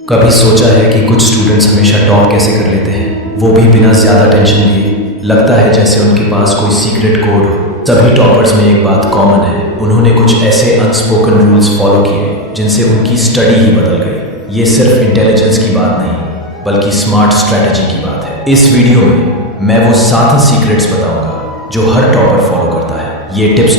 कभी सोचा है कि कुछ स्टूडेंट्स हमेशा टॉप कैसे कर लेते हैं, वो भी बिना ज़्यादा टेंशन लिए। लगता है जैसे उनके पास कोई सीक्रेट कोड हो। सभी टॉपर्स में एक बात कॉमन है, उन्होंने कुछ ऐसे अनस्पोकन रूल्स फॉलो किए जिनसे उनकी स्टडी ही बदल गई। ये सिर्फ इंटेलिजेंस की बात नहीं बल्कि स्मार्ट स्ट्रैटेजी की बात है। इस वीडियो में मैं वो 7 सीक्रेट्स बताऊंगा जो हर टॉपर फॉलो करता है। ये टिप्स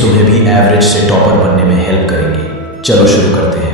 तुम्हें भी एवरेज से टॉपर बनने में हेल्प करेंगे। चलो शुरू करते हैं।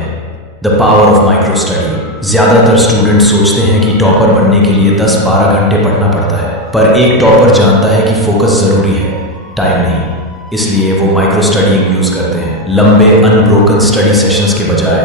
The power of micro study. ज्यादातर स्टूडेंट सोचते हैं कि टॉपर बनने के लिए 10-12 घंटे पढ़ना पड़ता है, पर एक टॉपर जानता है कि फोकस जरूरी है, टाइम नहीं। इसलिए वो माइक्रो स्टडीइंग यूज करते हैं। लंबे अनब्रोकन स्टडी सेशंस के बजाय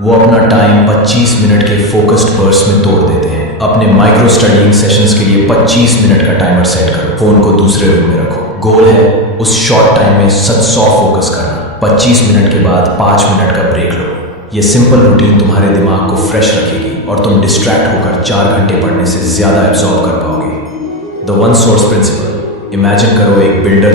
वो अपना टाइम 25 मिनट के फोकस्ड बर्स्ट में तोड़ देते हैं। अपने माइक्रो स्टडीइंग सेशंस के लिए 25 मिनट का टाइमर सेट करो। फोन को दूसरे रूम में रखो। गोल है उस शॉर्ट टाइम में 100 फोकस करना। 25 मिनट के बाद 5 मिनट का ब्रेक लो। ये सिंपल रूटीन तुम्हारे दिमाग को फ्रेश रखेगी और तुम डिस्ट्रैक्ट होकर 4 घंटे पढ़ने से ज्यादा एब्जॉर्ब कर पाओगे। The one source principle. Imagine करो एक बिल्डर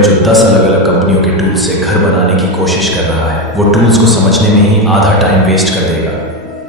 जो 10 अलग अलग कंपनियों के टूल्स से घर बनाने की कोशिश कर रहा है। वो टूल्स को समझने में ही आधा टाइम वेस्ट कर देगा।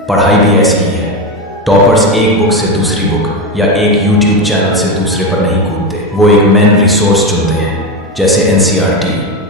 पढ़ाई भी ऐसी ही है। टॉपर्स एक बुक से दूसरी बुक या एक यूट्यूब चैनल से दूसरे पर नहीं कूदते। वो एक मेन रिसोर्स चुनते हैं, जैसे NCERT,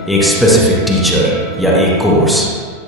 एक स्पेसिफिक टीचर या एक कोर्स,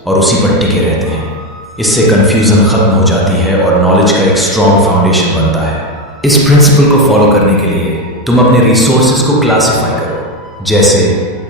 और उसी पर टिके रहते हैं। इससे कंफ्यूजन खत्म हो जाती है और नॉलेज का एक स्ट्रॉन्ग फाउंडेशन बनता है। इस प्रिंसिपल को फॉलो करने के लिए तुम अपने रिसोर्सेज को क्लासिफाई करो। जैसे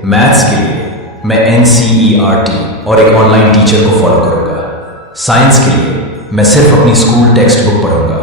मैथ्स के लिए मैं NCERT और एक ऑनलाइन टीचर को फॉलो करूंगा। साइंस के लिए मैं सिर्फ अपनी स्कूल टेक्स्ट बुक पढ़ूंगा।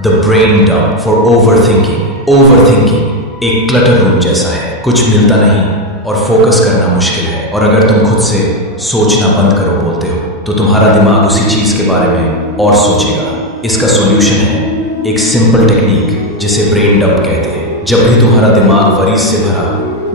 The brain dump for overthinking. Overthinking एक क्लटर रूम जैसा है, कुछ मिलता नहीं और फोकस करना मुश्किल है। और अगर तुम खुद से सोचना बंद करो बोलते हो तो तुम्हारा दिमाग उसी चीज के बारे में और सोचेगा। इसका सॉल्यूशन है एक सिंपल टेक्निक जिसे ब्रेन डंप कहते हैं। जब भी तुम्हारा दिमाग वरीज से भरा,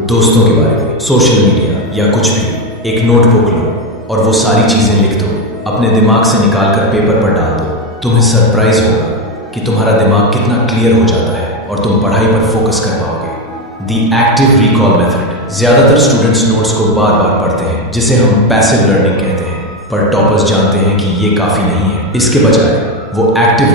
दोस्तों के बारे में, सोशल मीडिया या कुछ भी, एक नोटबुक लो और वो सारी चीजें लिख दो। अपने दिमाग से निकाल कर पेपर पर डाल दो। तुम्हें सरप्राइज होगा कि तुम्हारा दिमाग कितना क्लियर हो जाता है और तुम पढ़ाई पर फोकस कर पाओगे। The active recall method. ज्यादातर स्टूडेंट्स नोट्स को बार बार पढ़ते हैं, जिसे हम पैसिव लर्निंग कहते हैं, पर टॉपर्स जानते हैं कि ये काफी नहीं है। इसके बजाय वो एक्टिव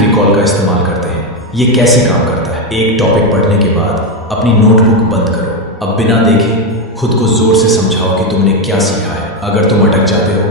रिकॉल का इस्तेमाल करते हैं। ये कैसे काम करता है? एक टॉपिक पढ़ने के बाद अपनी नोटबुक बंद करो। अब बिना देखे खुद को जोर से समझाओ कि तुमने क्या सीखा है। अगर तुम अटक जाते हो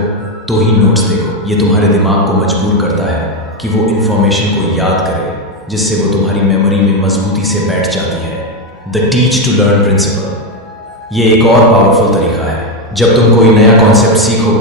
तो ही नोट्स देखो। ये तुम्हारे दिमाग को मजबूर करता है कि वो इंफॉर्मेशन को याद करे, जिससे वो तुम्हारी मेमोरी में मजबूती से बैठ जाती है। The teach to learn principle. ये एक और पावरफुल तरीका है। जब तुम कोई नया कॉन्सेप्ट सीखो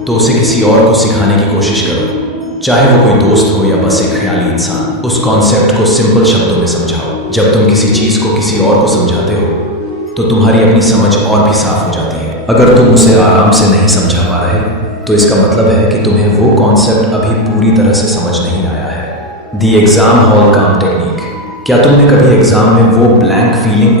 तो उसे किसी और को सिखाने की कोशिश करो, चाहे वो कोई दोस्त हो या बस एक ख्याली इंसान। उस कॉन्सेप्ट को सिंपल शब्दों में समझाओ। जब तुम किसी चीज को किसी और को समझाते हो तो तुम्हारी अपनी समझ और भी साफ हो जाती है। अगर तुम उसे आराम से नहीं समझा पा रहे तो इसका मतलब है कि तुम्हें वो कॉन्सेप्ट अभी पूरी तरह से समझ नहीं आया है। द एग्जाम हॉल काम टेक्निक। क्या तुमने कभी एग्जाम में वो ब्लैंक फीलिंग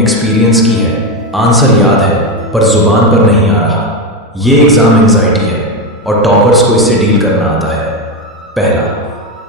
एक्सपीरियंस की है? आंसर याद है पर जुबान पर नहीं आ रहा। ये एग्जाम एंजाइटी है और टॉपर्स को इससे डील करना आता है। पहला,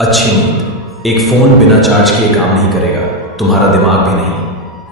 अच्छी नींद। एक फोन बिना चार्ज किए काम नहीं करेगा, तुम्हारा दिमाग भी नहीं।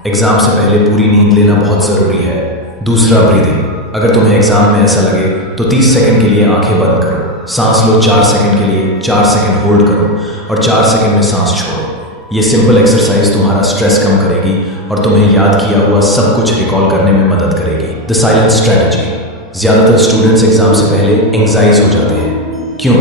एग्जाम से पहले पूरी नींद लेना बहुत जरूरी है। दूसरा, ब्रीदिंग। अगर तुम्हें एग्जाम में ऐसा लगे तो 30 सेकंड के लिए आंखें बंद करो। सांस लो 4 सेकंड के लिए, 4 सेकंड होल्ड करो और 4 सेकंड में सांस छोड़ो। ये सिंपल एक्सरसाइज तुम्हारा स्ट्रेस कम करेगी और तुम्हें याद किया हुआ सब कुछ रिकॉल करने में मदद करेगी। The silent strategy. ज्यादातर स्टूडेंट्स एग्जाम से पहले एंग्जाइज हो जाते हैं। क्यों?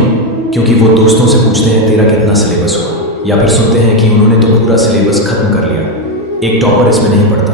क्योंकि वो दोस्तों से पूछते हैं तेरा कितना सिलेबस हुआ, या फिर सुनते हैं कि उन्होंने तो पूरा सिलेबस खत्म कर लिया। एक टॉपर इसमें नहीं पढ़ता,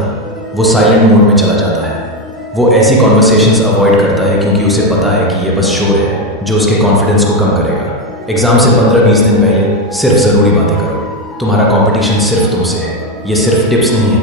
वो साइलेंट मोड में चला जाता है। वो ऐसी कॉन्वर्सेशंस अवॉइड करता है क्योंकि उसे पता है कि ये बस शोर है जो उसके कॉन्फिडेंस को कम करेगा। एग्जाम से 15-20 दिन पहले सिर्फ जरूरी बातें करो। तुम्हारा कंपटीशन सिर्फ तुमसे है। ये सिर्फ टिप्स नहीं है,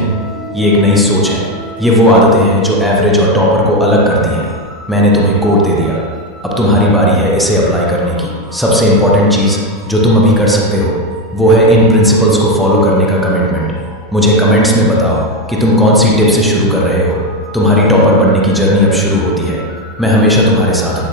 ये एक नई सोच है। ये वो आदतें हैं जो एवरेज और टॉपर को अलग करती हैं। मैंने तुम्हें कोड दे दिया, अब तुम्हारी बारी है इसे अप्लाई करने की। सबसे इंपॉर्टेंट चीज जो तुम अभी कर सकते हो वो है इन प्रिंसिपल्स को फॉलो करने का कमिटमेंट। मुझे कमेंट्स में बताओ कि तुम कौन सी टिप से शुरू कर रहे हो। तुम्हारी टॉपर बनने की जर्नी अब शुरू होती है। मैं हमेशा तुम्हारे साथ हूँ।